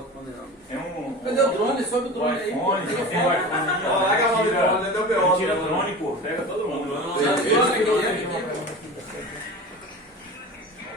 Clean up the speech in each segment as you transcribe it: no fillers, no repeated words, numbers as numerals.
foto mandando. É um. Cadê o drone? Sobe o drone aí. iPhone, tem o iPhone. Larga a mão do drone, deu B.O. Tira drone, pô. Pega todo mundo.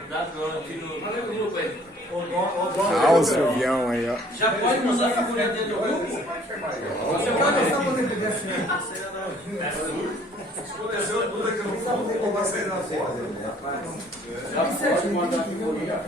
Dá drone aqui no grupo aí. Ah, o Silvião aí, ó. Já pode mandar a figurinha dentro do grupo? Você pode só poder pedir assim. Aconteceu tudo aqui no fundo, vou sair na foto.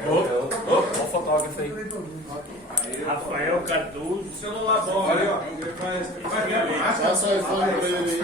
Olha o fotógrafo aí. Rafael Cardoso. Celular bom, olha, ó. Ele faz máscara. Passa o iPhone pra ele aí.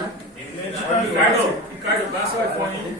Ricardo, dá seu iPhone aí.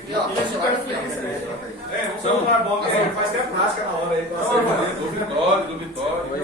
É, um celular bom, que ele faz até plástica na hora aí. Do Vitória.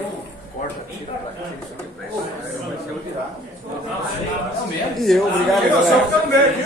E eu, obrigado, Só galera. fica no meio aqui,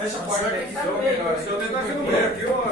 deixa a porta aqui. Se eu tentar aqui no meio, aqui, ó.